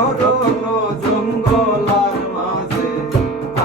অরণ্য জঙ্গলার মাঝে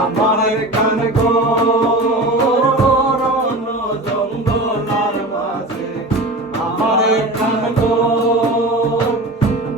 আমার গান গো অরণ্য জঙ্গলার মাঝে আমার গান গো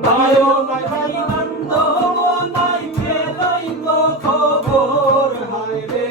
বায়ো নাই বান্ধব নাই পেলাই গো খবর হায় রে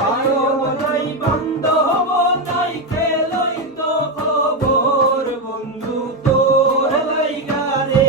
বায়ো নাই বান্ধব নাই পেলাই তো খবর বন্ধু তোর লাইগা রে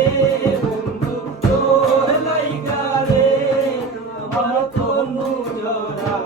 বন্ধু তোর লাইগা রে আমার তনু জরা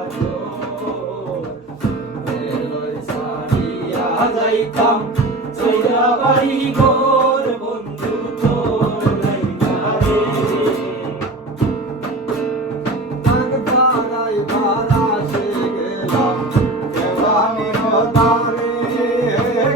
এলই সারিয়া যাইতাম চইরা বাড়ি ঘর বন্ধু তোর লাইগা রে গান বাড়াই বাড়াসে গেলাম কেবানির তারে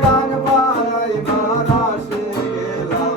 গান বাড়াই বাড়াসে গেলাম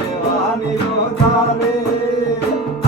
কেবানির তারে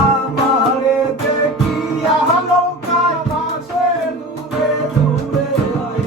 আমারে দেখিয়া নৌকা ভাসে দূরে দূরে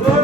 রে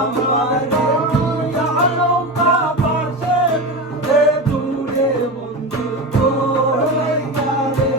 আমার দেখিয়া নৌকা ভাসে দূরে দূরে বন্ধু তোর লাইগা রে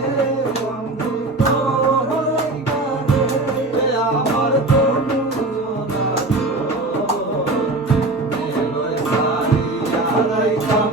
বন্ধু তোর লাইগা রে আমার তনু জনা এলই সারিয়া যাইতাম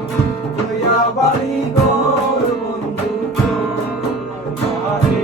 তুইয়া বাড়ি ঘর বন্ধু তোর লাইগা রে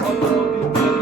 কত বিকেল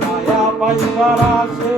ছায়া পাইবার আসে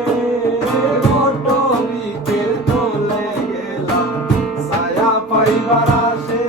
কত বিকেল চলে গেলাম ছায়া পাইবার আসে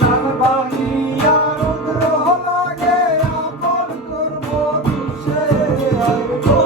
গান বাহিয়া রুদ্র লাগে আপন করব তুষে গো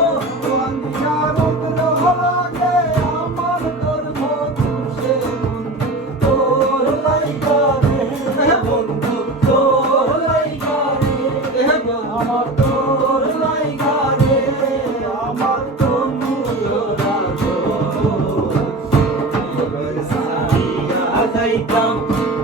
বাহিয়া রুদ্র লাগে আপন করব তুষে বন্ধু তোর লাইগা রে বন্ধু তোর লাইগা রে আমার তোর লাইগা রে আমার তনু জরা সারিয়া যাইতাম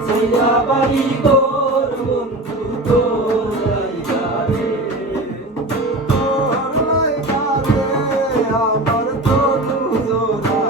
চইরা বাড়ি ঘর বন্ধু তোর লাইগা রে তোর লাইগা রে আমার তনু জরা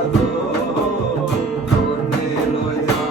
মনে লইয়া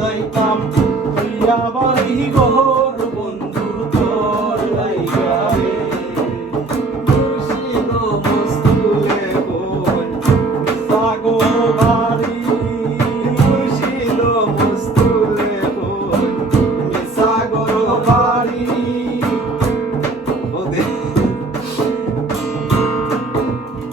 যাইতাম চইরা বাড়ি ঘর